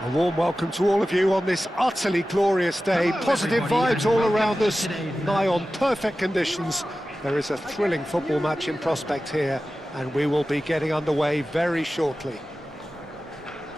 A warm welcome to all of you on this utterly glorious day. Hello, Positive everybody, vibes and all welcome around to us, today's nigh on perfect conditions. There is a thrilling football match in prospect here, and we will be getting underway very shortly.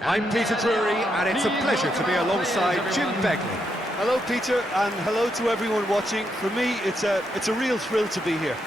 I'm Peter Drury, and it's a pleasure to be alongside Jim Begley. Hello Peter, and hello to everyone watching. For me, it's a real thrill to be here.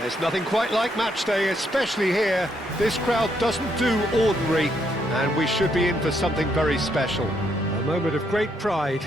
There's nothing quite like match day, especially here. This crowd doesn't do ordinary, and we should be in for something very special. A moment of great pride,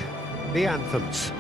the anthems.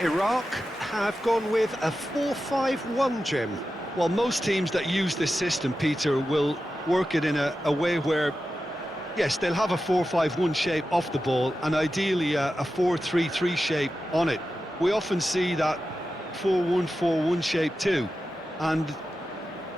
Iraq have gone with a 4-5-1, Jim. Well, most teams that use this system, Peter, will work it in a way where, yes, they'll have a 4-5-1 shape off the ball, and ideally a 4-3-3 shape on it. We often see that 4-1-4-1 shape too, and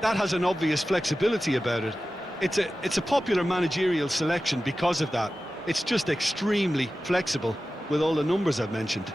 that has an obvious flexibility about it. It's a popular managerial selection because of that. It's just extremely flexible with all the numbers I've mentioned.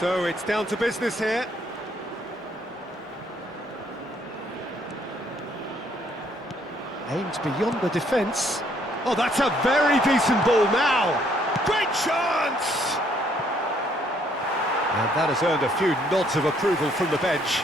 So it's down to business here. Aimed beyond the defence. Oh, that's a very decent ball now. Great chance! And that has earned a few nods of approval from the bench.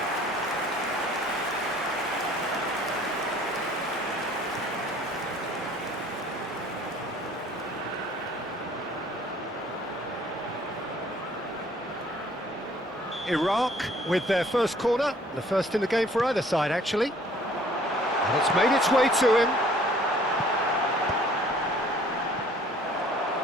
Iraq with their first corner, the first in the game for either side actually. And it's made its way to him.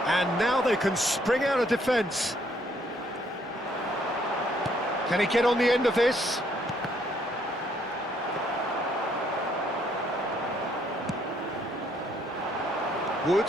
And now they can spring out of defence. Can he get on the end of this? Wood.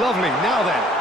Lovely, now then.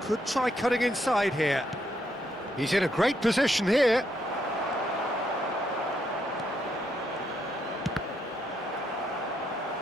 Could try cutting inside here. He's in a great position here.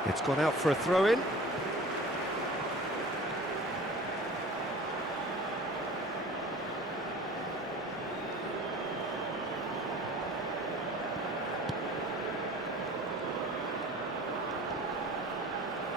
It's gone out for a throw-in.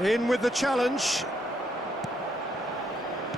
In with the challenge.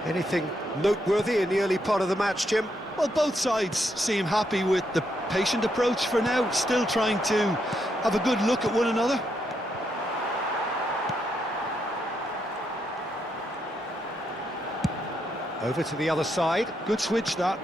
Anything noteworthy in the early part of the match, Jim? Well, both sides seem happy with the patient approach for now, still trying to have a good look at one another. Over to the other side. Good switch, that.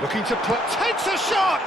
Looking to put, takes a shot!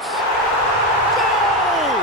Goal!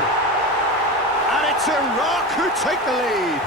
And it's Iraq who take the lead.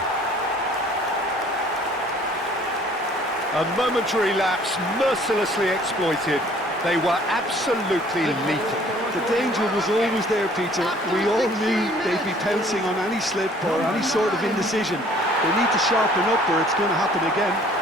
A momentary lapse, mercilessly exploited. They were absolutely lethal. The danger was always there, Peter. We all knew they'd be pouncing on any slip or any sort of indecision. They need to sharpen up or it's going to happen again.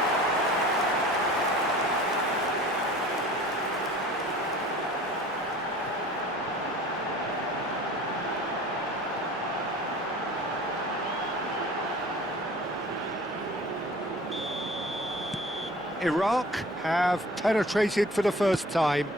Iraq have penetrated for the first time.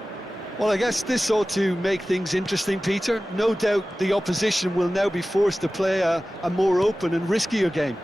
Well, I guess this ought to make things interesting, Peter. No doubt the opposition will now be forced to play a more open and riskier game.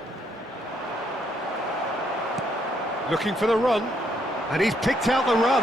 Looking for the run, and he's picked out the run.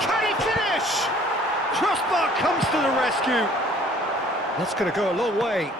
Can he finish? Crossbar comes to the rescue. That's going to go a long way.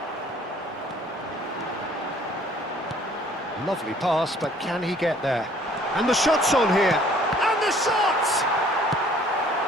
Lovely pass, but can he get there? And the shot's on here. And the shot!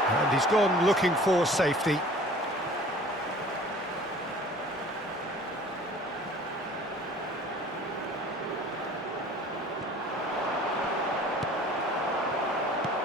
And he's gone looking for safety.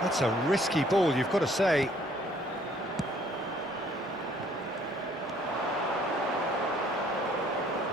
That's a risky ball, you've got to say.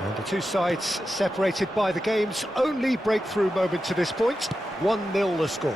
And the two sides separated by the game's only breakthrough moment to this point. 1-0 the score.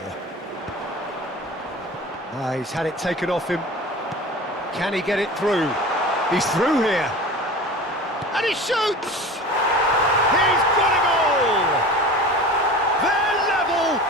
He's had it taken off him. Can he get it through? He's through here. And he shoots! He's got a goal! They're level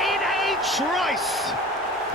in a trice!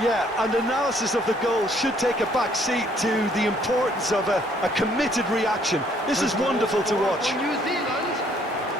Yeah, and analysis of the goal should take a back seat to the importance of a committed reaction. This is wonderful to watch. New Zealand,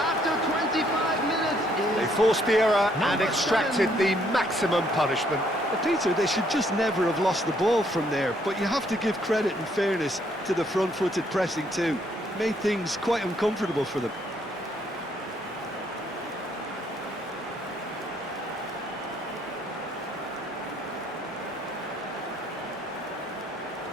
after 25 minutes, They forced the error and extracted the maximum punishment. Well, Peter, they should just never have lost the ball from there, but you have to give credit and fairness to the front-footed pressing too. Made things quite uncomfortable for them.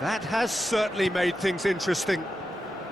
That has certainly made things interesting.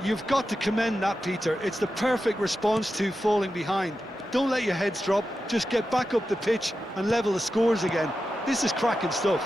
You've got to commend that, Peter. It's the perfect response to falling behind. Don't let your heads drop, just get back up the pitch and level the scores again. This is cracking stuff.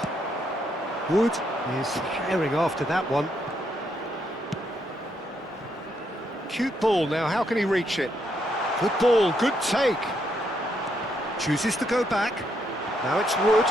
Wood is herring after that one. Cute ball now, how can he reach it? Good ball, good take. Chooses to go back. Now it's Wood.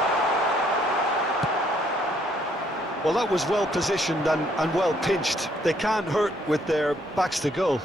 Well, that was well positioned and well pinched. They can't hurt with their backs to goal.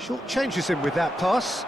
Short changes him with that pass.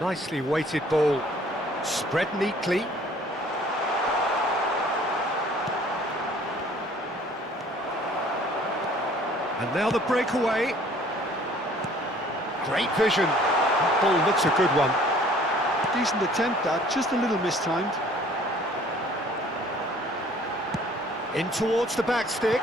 Nicely weighted ball. Spread neatly. And now the breakaway. Great vision. That ball looks a good one. Decent attempt that, just a little mistimed. In towards the back stick.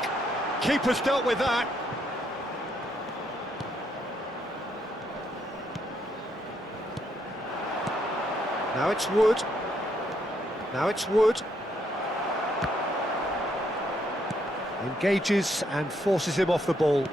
Keeper's dealt with that. Now it's Wood. Now it's Wood. Engages and forces him off the ball.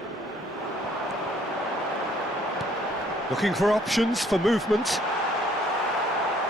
Looking for options for movement.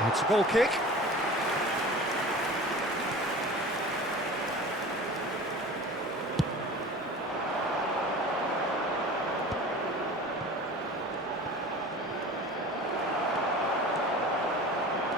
It's a goal kick.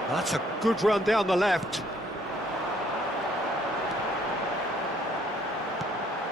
That's a good run down the left.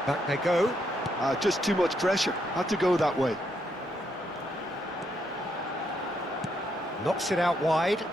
Back they go. Just too much pressure. Had to go that way. Knocks it out wide.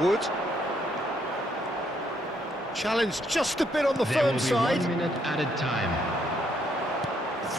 Wood. Challenged just a bit on the firm side. 1 minute added time.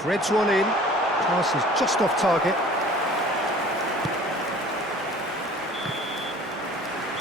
Threads one in. Pass is just off target.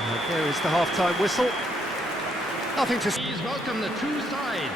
And there is the half-time whistle. Nothing to... Please welcome the two sides.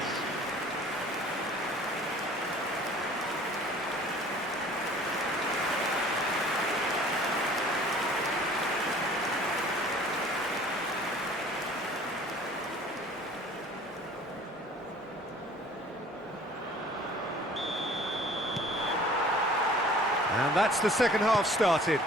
that's the second half started.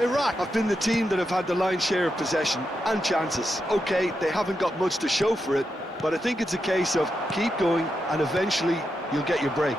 Iraq have been the team that have had the lion's share of possession and chances. Okay, they haven't got much to show for it, but I think it's a case of keep going and eventually you'll get your break.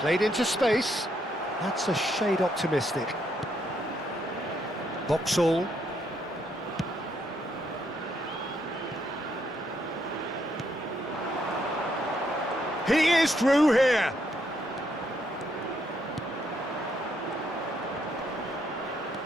Played into space. That's a shade optimistic. Boxall. He is through here.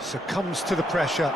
Succumbs to the pressure.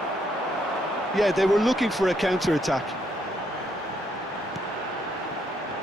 Yeah, they were looking for a counter-attack.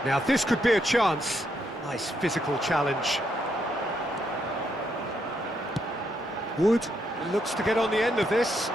Now this could be a chance. Nice physical challenge. Wood looks to get on the end of this.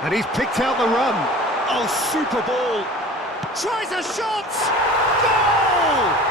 And he's picked out the run. Oh, super ball. Tries a shot! Goal!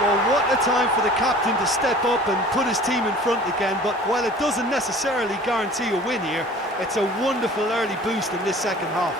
Well, what a time for the captain to step up and put his team in front again, but while it doesn't necessarily guarantee a win here, it's a wonderful early boost in this second half.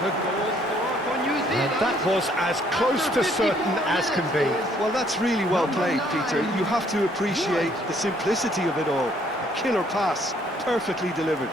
The goal scorer for New Zealand. And that was as close to certain as can be. Well, that's really well played, Peter. You have to appreciate the simplicity of it all. A killer pass, perfectly delivered.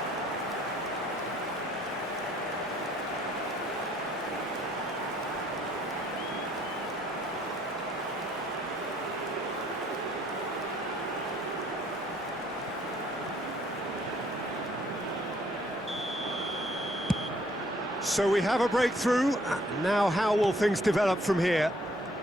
So we have a breakthrough. Now how will things develop from here?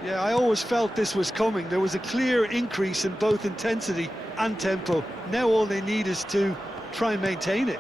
Yeah, I always felt this was coming. There was a clear increase in both intensity and tempo. Now all they need is to try and maintain it.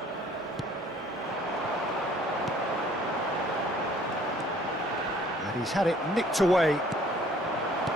And he's had it nicked away.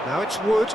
Now it's Wood.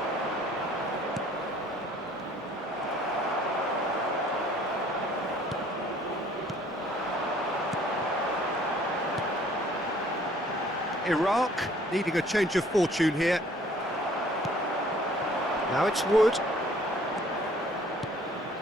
Iraq needing a change of fortune here. Now it's Wood.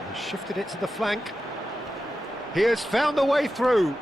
He's shifted it to the flank. He has found a way through.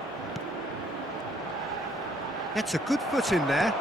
Gets a good foot in there.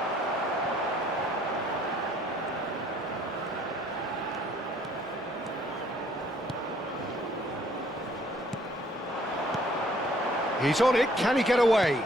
He's on it. Can he get away?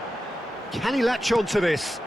Can he latch on to this?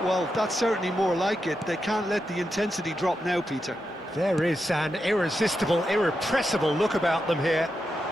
Well, that's certainly more like it. They can't let the intensity drop now, Peter. There is an irresistible, irrepressible look about them here.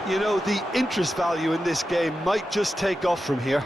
You know, the interest value in this game might just take off from here.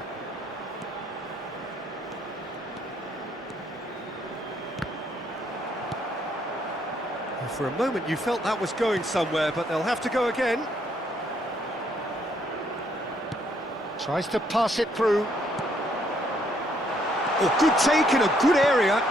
For a moment you felt that was going somewhere, but they'll have to go again. Tries to pass it through. Oh, good take in a good area.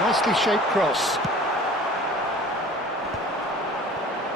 Nicely shaped cross.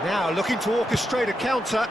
Now looking to orchestrate a counter.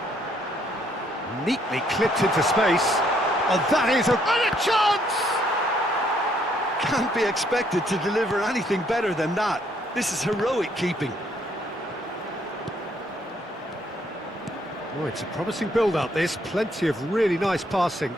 Neatly clipped into space. And that is a chance! Can't be expected to deliver anything better than that. This is heroic keeping. Oh, it's a promising build-up, this. Plenty of really nice passing.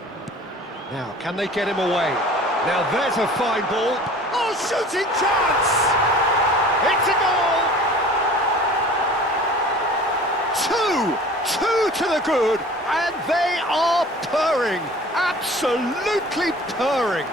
Now, can they get him away? Now, there's a fine ball. Oh, shooting chance! It's a goal! Two to the good, and they are purring. Absolutely purring.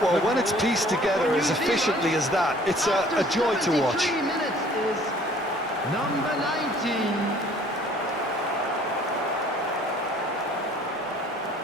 Well, when it's pieced together as efficiently as that, it's a joy to watch. 3 minutes is number 19.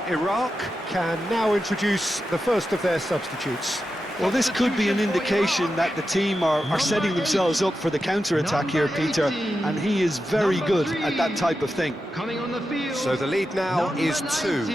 Iraq can now introduce the first of their substitutes. Well, this could be an indication that the team are setting themselves up for the counter-attack here, Peter, and he is very good at that type of thing. Coming on the field. So the lead now is 2.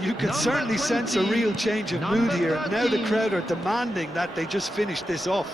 You can certainly sense a real change of mood here. Now the crowd are demanding that they just finish this off.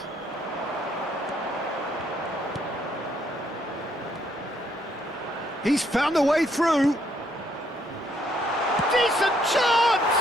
He's found a way through. Decent chance!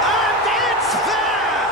And it's there!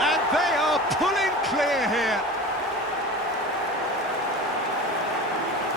And they are pulling clear here.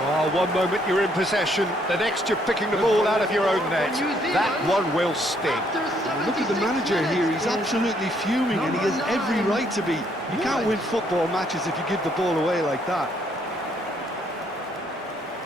Well, one moment you're in possession, the next you're picking the ball out of your own net. That one will sting. Look at the manager here, he's absolutely fuming and he has every right to be. You can't win football matches if you give the ball away like that.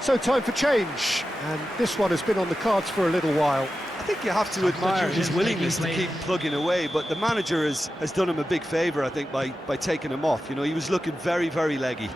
So time for change, and this one has been on the cards for a little while. I think you have to admire his willingness to keep plugging away, but the manager has done him a big favour, I think, by taking him off. You know, he was looking very, very leggy.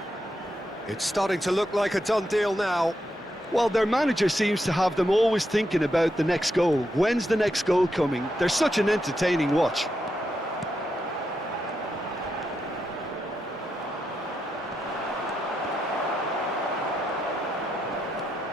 It's starting to look like a done deal now. Well, their manager seems to have them always thinking about the next goal. When's the next goal coming? They're such an entertaining watch.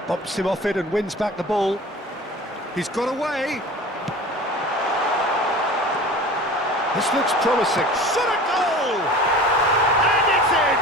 Bumps him off it and wins back the ball. He's got away. This looks promising. Shot a goal! And it's in!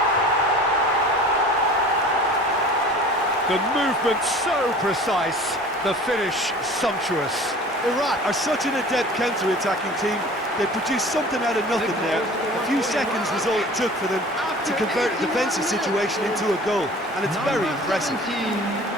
The movement so precise, the finish sumptuous. Iraq are such an adept counter-attacking team. They produced something out of nothing there. A few seconds was all it took for them to convert a defensive situation into a goal, and it's very impressive. 17.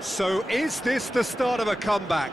So is this the start of a comeback?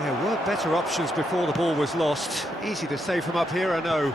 There were better options before the ball was lost. Easy to save from up here, I know.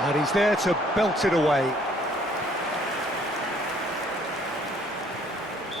And he's there to belt it away.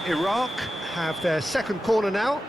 Iraq have their second corner now.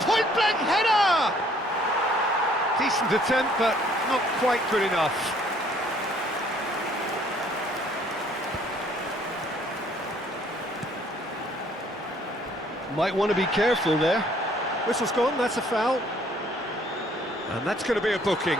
Point-blank header! Decent attempt, but not quite good enough. Might want to be careful there. Whistle's gone, that's a foul. And that's going to be a booking.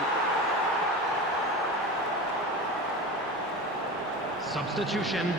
Substitution.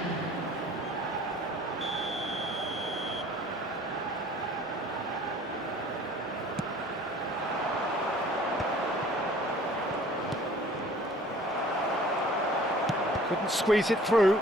Couldn't squeeze it through.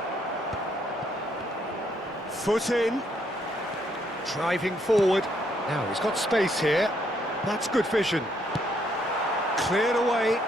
Foot in. Driving forward. Now he's got space here. That's good vision. Cleared away.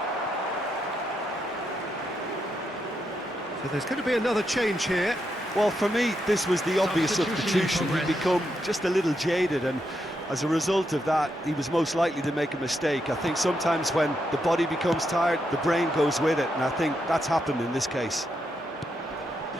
So there's going to be another change here. Well, for me, this was the obvious substitution. He'd become just a little jaded, and as a result of that, he was most likely to make a mistake. I think sometimes when the body becomes tired, the brain goes with it, and I think that's happened in this case.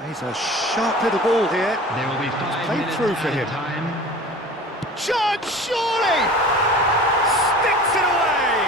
He's a sharp little ball here. There will be 5 played minutes through for him. time. Shot, surely! Sticks it away!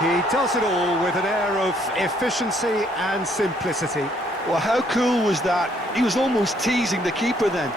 He does it all with an air of efficiency and simplicity. Well, how cool was that? He was almost teasing the keeper then.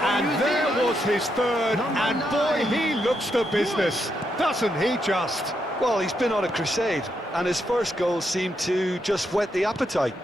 And there was his third, and boy, he looks the business, doesn't he just? Well, he's been on a crusade, and his first goal seemed to just whet the appetite.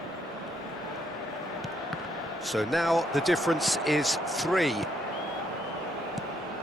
So now the difference is 3.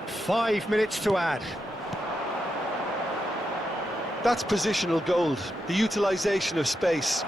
5 minutes to add. That's positional gold, the utilisation of space.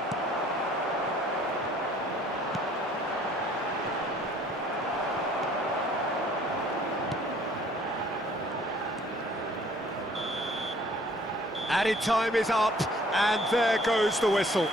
Added time is up, and there goes the whistle.